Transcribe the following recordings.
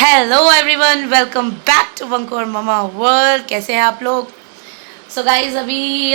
Hello everyone, welcome back to वंकोर मामा world. कैसे हैं आप लोग? सो गाइस, अभी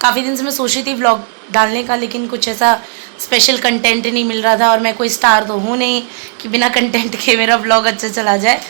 काफ़ी दिन से मैं सोच रही थी व्लॉग डालने का, लेकिन कुछ ऐसा स्पेशल कंटेंट नहीं मिल रहा था। और मैं कोई स्टार तो हूँ नहीं कि बिना कंटेंट के मेरा व्लॉग अच्छा चला जाए।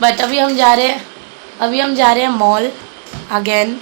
बट अभी हम जा रहे हैं mall again.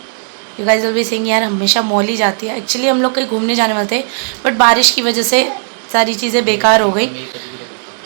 You guys will be saying यार हमेशा मॉल ही जाती है। एक्चुअली हम लोग कहीं घूमने जाने वाले थे, बट बारिश की वजह से सारी चीज़ें बेकार हो गई।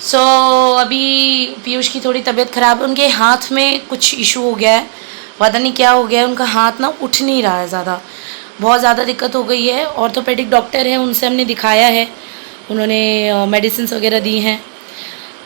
सो अभी पीयूष की थोड़ी तबीयत ख़राब है, उनके हाथ में कुछ इशू हो गया है, पता नहीं क्या हो गया है। उनका हाथ ना उठ नहीं रहा है ज़्यादा, बहुत ज़्यादा दिक्कत हो गई है। ऑर्थोपेडिक डॉक्टर है, उनसे हमने दिखाया है, उन्होंने मेडिसिन वगैरह दी हैं।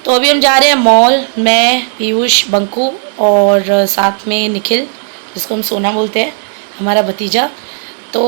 तो अभी हम जा रहे हैं मॉल, मैं, पीयूष, बंकू और साथ में निखिल, जिसको हम सोना बोलते हैं, हमारा भतीजा। तो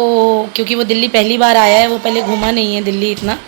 क्योंकि वो दिल्ली पहली बार आया है, वो पहले घूमा नहीं है दिल्ली इतना।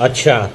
अच्छा,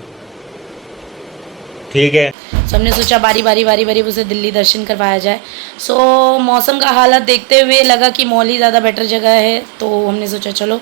ठीक है। सो हमने सोचा बारी बारी उसे दिल्ली दर्शन करवाया जाए। सो मौसम का हालत देखते हुए लगा कि मॉल ही ज़्यादा बेटर जगह है, तो हमने सोचा चलो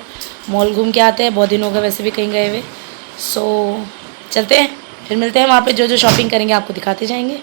मॉल घूम के आते हैं। बहुत दिन हो गए वैसे भी कहीं गए हुए। सो चलते हैं, फिर मिलते हैं वहाँ पे। जो जो शॉपिंग करेंगे आपको दिखाते जाएंगे।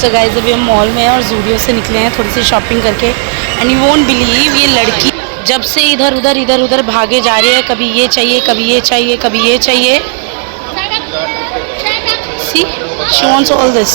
सो गाइस, अभी हम मॉल में हैं और जूडियो से निकले हैं थोड़ी सी शॉपिंग करके। एंड यू वोंट बिलीव, ये लड़की जब से इधर उधर भागे जा रही है, कभी ये चाहिए, कभी ये चाहिए, कभी ये चाहिए। See, she wants all this.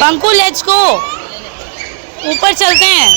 Panku let's go, ऊपर चलते हैं।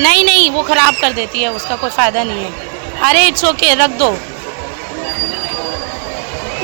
नहीं नहीं, वो ख़राब कर देती है, उसका कोई फ़ायदा नहीं है। अरे इट्स ओके, रख दो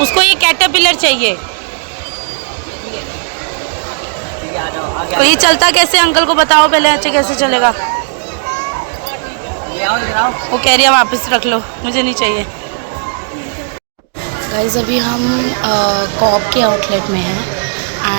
उसको। ये कैटरपिलर चाहिए। तो ये चलता कैसे, अंकल को बताओ पहले, अच्छा कैसे चलेगा? वो कह रही है वापस रख लो, मुझे नहीं चाहिए। गाइस, अभी हम कॉप के आउटलेट में हैं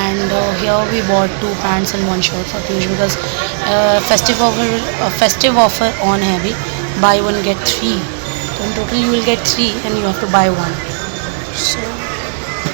and here we bought 2 pants and 1 shirt for Piyush because festive offer on है अभी, बाय 1 गेट 3। तो in total you will get 3 and you have to buy 1, so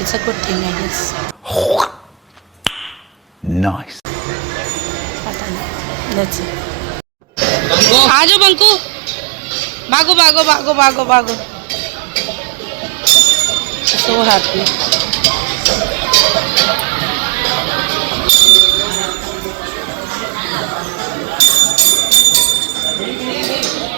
it's a good thing I guess. Nice. पता नहीं, let's see. आ जाओ बंकू, भागो भागो भागो भागो भागो। So happy.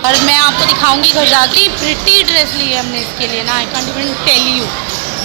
और मैं आपको दिखाऊंगी घर जाके। प्रिटी ड्रेस ली है हमने इसके लिए ना, I can't even tell you,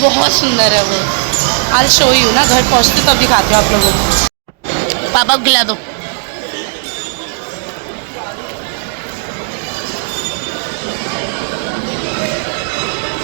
बहुत सुंदर है वो। आई शो यू ना, घर पहुंचते तब दिखाते हो आप लोगों को। पापा को खिला दो।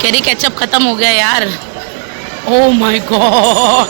कैरी केचप खत्म हो गया यार, ओह माय गॉड।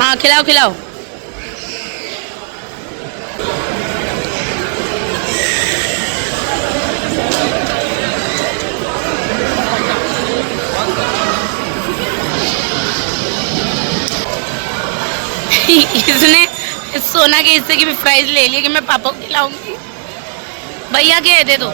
हाँ खिलाओ खिलाओ। इसने सोना के हिस्से की भी प्राइस ले लिया कि मैं पापा को खिलाऊंगी। भैया के दे दो,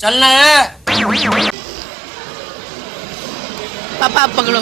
चलना है। पापा आप पकड़ो।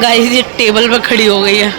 गाइस, ये टेबल पे खड़ी हो गई है।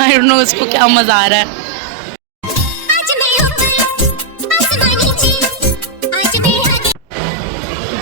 आई डोंट नो इसको क्या मजा आ रहा है।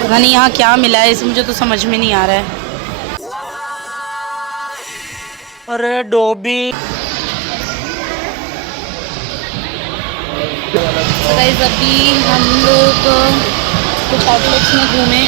पता नहीं यहाँ क्या मिला है इसे, मुझे तो समझ में नहीं आ रहा है। अरे डोबी। तो गाइस, अभी हम लोग कुछ आउटलेट्स में घूमे,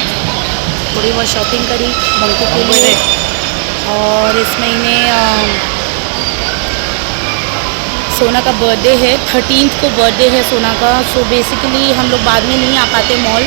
थोड़ी बहुत शॉपिंग करी बंकू के लिए। और इस महीने सोना का बर्थडे है, 13th को बर्थडे है सोना का। सो बेसिकली हम लोग बाद में नहीं आ पाते मॉल,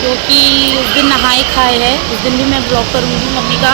क्योंकि उस दिन नहाए खाए है। उस दिन भी मैं ब्लॉग करूँगी मम्मी का,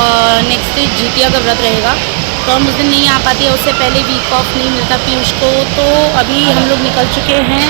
और नेक्स्ट डे जितिया का व्रत रहेगा, तो हम उस दिन नहीं आ पाते। उससे पहले वीक ऑफ नहीं मिलता पीयूष को। तो अभी हम लोग निकल चुके हैं,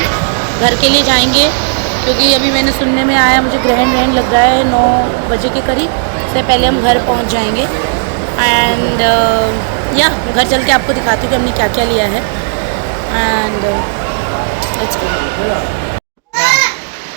घर के लिए जाएंगे, क्योंकि अभी मैंने सुनने में आया, मुझे ग्रहण लग रहा है 9 बजे के करीब, से पहले हम घर पहुंच जाएंगे। एंड या घर चल के आपको दिखाती हूँ कि हमने क्या क्या लिया है। एंड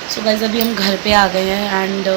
सो गाइस, अभी हम घर पे आ गए हैं एंड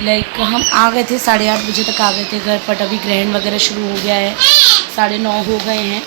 लाइक हम आ गए थे 8:30 बजे तक आ गए थे घर, बट अभी ग्रहण वगैरह शुरू हो गया है, 9:30 हो गए हैं।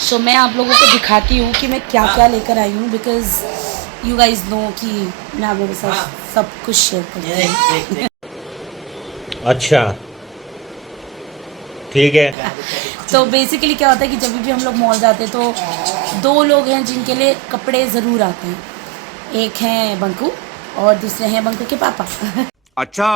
सो मैं आप लोगों को दिखाती हूँ कि मैं क्या क्या लेकर आई हूँ, बिकॉज यू गाइज नो कि मैं आप लोगों के साथ सब कुछ शेयर करती हूँ। अच्छा, ठीक है। तो बेसिकली क्या होता है कि जब भी हम लोग मॉल जाते हैं तो 2 लोग हैं जिनके लिए कपड़े ज़रूर आते हैं। एक हैं बंकू और दूसरे हैं बंकू के पापा। अच्छा।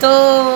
तो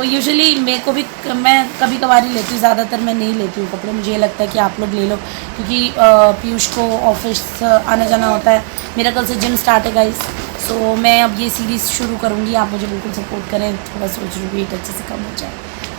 यूजुअली मेरे को भी, मैं कभी कभार ही लेती हूँ, ज़्यादातर मैं नहीं लेती हूँ कपड़े। मुझे ये लगता है कि आप लोग ले लो, क्योंकि पीयूष को ऑफिस आना जाना होता है। मेरा कल से जिम स्टार्ट है गाइस, सो मैं अब ये सीरीज़ शुरू करूँगी। आप मुझे बिल्कुल सपोर्ट करें, थोड़ा सोच रही वेट अच्छे से कम हो जाए।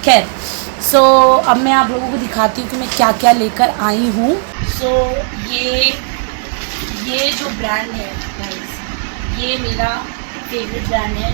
खैर, सो अब मैं आप लोगों को दिखाती हूँ कि मैं क्या क्या लेकर आई हूँ। सो ये जो ब्रांड है गाइस, ये मेरा फेवरेट ब्रांड है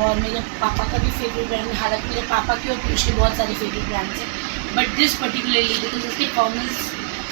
और मेरे पापा का भी फेवरेट ब्रांड है। हालांकि मेरे पापा के और पीयूष के बहुत सारे फेवरेट ब्रांड्स हैं, बट दिस पर्टिकुलरली बिकॉज इसके फॉर्मल्स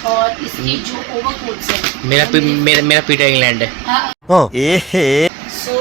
और इसके जो ओवरकोट्स हैं। मेरा पीटर इंग्लैंड है। सो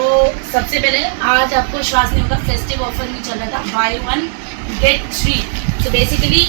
सबसे पहले आज आपको विश्वास नहीं होगा, फेस्टिव ऑफर भी चल रहा था, बाय 1 गेट 3। तो बेसिकली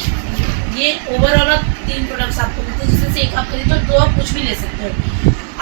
ये ओवरऑल 3 प्रोडक्ट्स आपको मिलते हैं, जिसमें से एक आप खरीदो तो 2 आप कुछ भी ले सकते हो।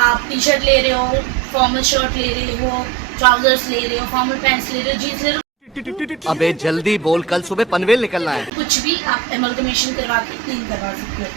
आप टी शर्ट ले रहे हो, फॉर्मल शर्ट ले रहे हो, ट्राउजर्स ले रहे हो, फॉर्मल पैंट्स ले रहे हो, जीन्स ले रहे हो, अबे जल्दी बोल, कल सुबह पनवेल निकलना है। कुछ भी आप एमल्गमेशन करवा के क्लीन करवा सकते हो।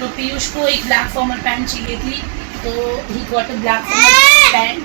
तो पीयूष को एक ब्लैक फॉर्मल पैंट चाहिए थी, तो he got a black formal pant.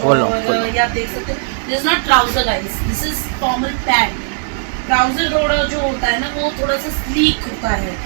और ये आप देख सकते हो, this is not trouser guys, this is formal pant. Trouser थोड़ा जो होता है ना, वो थोड़ा सा स्लीक होता है,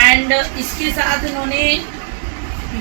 एंड इसके साथ इन्होंने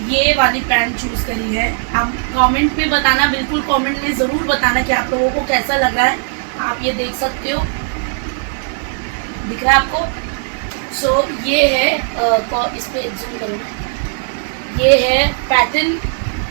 ये वाली पैंट चूज़ करी है। आप कमेंट में बताना, बिल्कुल कमेंट में ज़रूर बताना कि आप लोगों को कैसा लग रहा है। आप ये देख सकते हो, दिख रहा है आपको? सो ये है इस पे जूम करो, ये है पैटर्न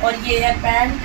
और ये है पैंट,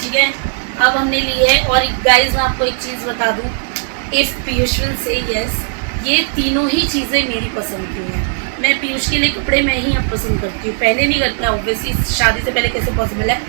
ठीक है। अब हमने ली है, और गाइस मैं आपको एक चीज़ बता दूँ, if Piyush will say yes, ये तीनों ही चीज़ें मेरी पसंद की हैं। मैं पीयूष के लिए कपड़े मैं ही अब पसंद करती हूँ, पहले नहीं करती, ऑब्वियसली शादी से पहले कैसे पॉसिबल है।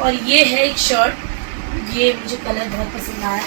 और ये है एक शर्ट, ये मुझे कलर बहुत पसंद आया,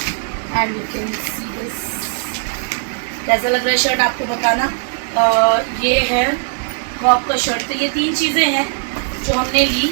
and you can see this. कैसा लग रहा है शर्ट आपको बताना। ये है कॉप का शर्ट। तो ये 3 चीज़ें हैं जो हमने ली।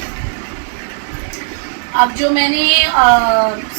अब जो मैंने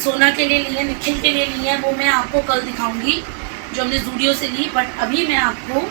सोना के लिए ली है, निखिल के लिए ली है, वो मैं आपको कल दिखाऊंगी, जो हमने ज़ूडियो से ली। बट अभी मैं आपको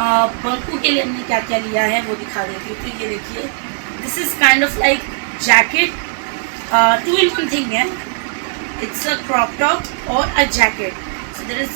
बंकू के लिए हमने क्या क्या लिया है वो दिखा देती हूँ। तो ये देखिए, this is kind of like jacket, 2 in 1 thing है। इट्स अ क्रॉप टॉप और a jacket. So there is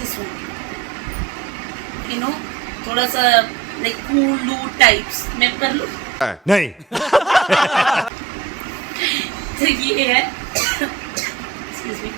this one, you know, थोड़ा सा लाइक कूल लूट टाइप्स। मैं कर लूँ? नहीं। तो ये है Excuse me.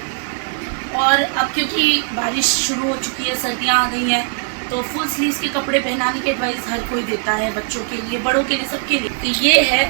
और अब क्योंकि बारिश शुरू हो चुकी है, सर्दियाँ आ गई हैं, तो फुल स्लीव्स के कपड़े पहनाने की एडवाइस हर कोई देता है, बच्चों के लिए, बड़ों के लिए, सबके लिए। तो ये है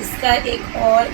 इसका एक, और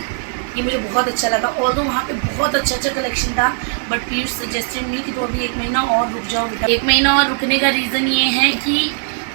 ये मुझे बहुत अच्छा लगा। ऑल्दो वहाँ पे बहुत अच्छा कलेक्शन था, बट पीयूष सजेस्टेड मी कि तो अभी 1 महीना और रुक जाओ बेटा। 1 महीना और रुकने का रीज़न ये है कि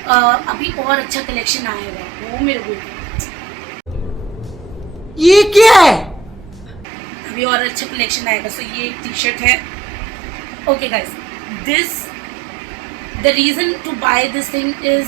अभी और अच्छा कलेक्शन आएगा, वो मेरे को ये क्या है? अभी और अच्छा कलेक्शन आएगा। सो ये टी शर्ट है। Okay guys, this the reason to buy this thing is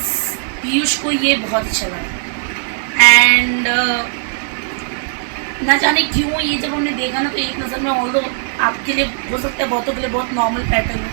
Piyush को ये बहुत अच्छा लगा, एंड ना जाने क्यों ये जब हमने देखा ना, तो एक नज़र में, ऑल्दो आपके लिए हो सकता है, बहुतों के लिए बहुत नॉर्मल पैटर्न है,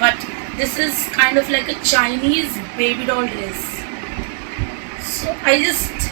but this is kind of like a Chinese baby doll dress. So I just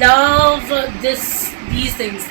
love these things,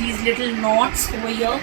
these little knots over here.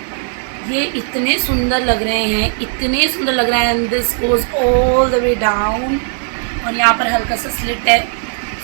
ये इतने सुंदर लग रहे हैं, इतने सुंदर लग रहे हैं, and this goes all the way down, और यहाँ पर हल्का सा स्लिट है।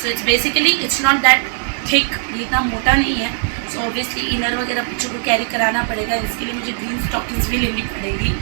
so it's basically it's not that thick, ये इतना मोटा नहीं है। so obviously इनर वगैरह बच्चों को कैरी कराना पड़ेगा, इसके लिए मुझे ग्रीन स्टॉकिंग्स भी लेनी पड़ेगी।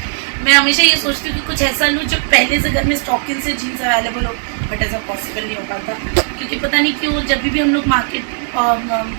मैं हमेशा ये सोचती हूँ कि कुछ ऐसा लूँ जो पहले से घर में स्टॉकिंग से जीन्स अवेलेबल हो, बट ऐसा पॉसिबल नहीं हो पाता, क्योंकि पता नहीं क्यों जब भी हम लोग मार्केट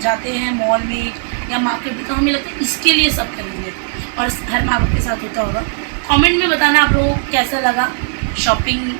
जाते हैं, मॉल में या मार्केट में, तो हमें लगता है इसके लिए सब खरीद लेते, और हर माँ बाप के साथ होता होगा। कमेंट में बताना आप लोगों को कैसा लगा शॉपिंग,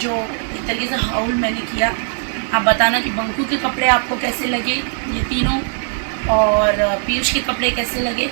जो एक तरीके से हाउल मैंने किया। आप बताना कि बंकू के कपड़े आपको कैसे लगे, ये तीनों, और पीयूष के कपड़े कैसे लगे।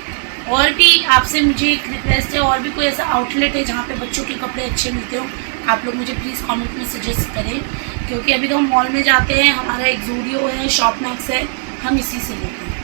और भी आपसे मुझे एक रिक्वेस्ट है, और भी कोई ऐसा आउटलेट है जहाँ पे बच्चों के कपड़े अच्छे मिलते हो, आप लोग मुझे प्लीज़ कमेंट में सजेस्ट करें, क्योंकि अभी तो हम मॉल में जाते हैं, हमारा एक जूडियो है, शॉप मैक्स है, हम इसी से लेते हैं।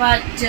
बट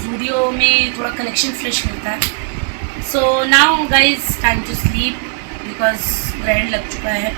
जूडियो में थोड़ा कलेक्शन फ्रेश मिलता है। So now guys time to sleep because ग्रहण लग चुका है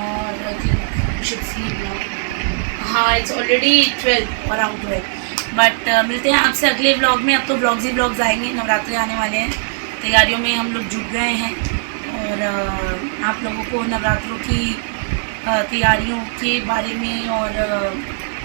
और I think should sleep now. हाँ, इट्स ऑलरेडी 12 अराउंड 12। बट मिलते हैं आपसे अगले व्लॉग में। अब तो व्लॉग्स ही व्लॉग्स आएंगे, नवरात्रि आने वाले हैं, तैयारियों में हम लोग जुट गए हैं और आप लोगों को नवरात्रों की तैयारियों के बारे में और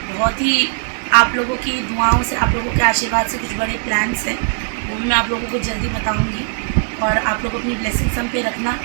बहुत ही आप लोगों की दुआओं से, आप लोगों के आशीर्वाद से कुछ बड़े प्लान्स हैं, वो भी मैं आप लोगों को जल्दी बताऊंगी। और आप लोग अपनी ब्लेसिंग्स हम पे रखना।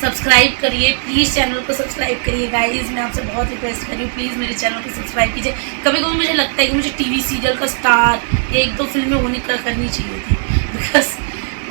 सब्सक्राइब करिए प्लीज़, चैनल को सब्सक्राइब करिए गाइज़, मैं आपसे बहुत रिक्वेस्ट कर रही हूँ, प्लीज़ मेरे चैनल को सब्सक्राइब कीजिए। कभी कभी मुझे लगता है कि मुझे टीवी सीरियल का स्टार या 1-2 फिल्में होने का करनी चाहिए थी, बिकॉज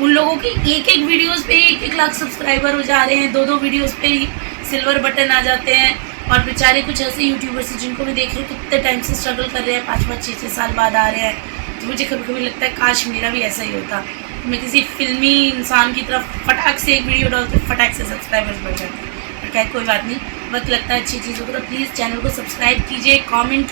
उन लोगों की एक वीडियोस पे 1 लाख सब्सक्राइबर हो जा रहे हैं, 2 वीडियोस पे ही सिल्वर बटन आ जाते हैं। और बेचारे कुछ ऐसे यूट्यूबर्स हैं जिनको मैं देख रही हूँ कितने टाइम से स्ट्रगल कर रहे हैं, 5-5, 6-6 साल बाद आ रहे हैं। तो मुझे कभी कभी लगता है काश मेरा भी ऐसा ही होता, मैं किसी फिल्मी इंसान की तरफ फटाक से एक वीडियो डालती हूँ, फटाक से सब्सक्राइबर्स बढ़ जाते हैं। पर क्या कोई बात नहीं, वक्त लगता है अच्छी चीज़ों को। तो प्लीज़ चैनल को सब्सक्राइब कीजिए, कमेंट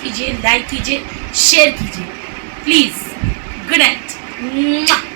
कीजिए, लाइक कीजिए, शेयर कीजिए प्लीज़। Good night.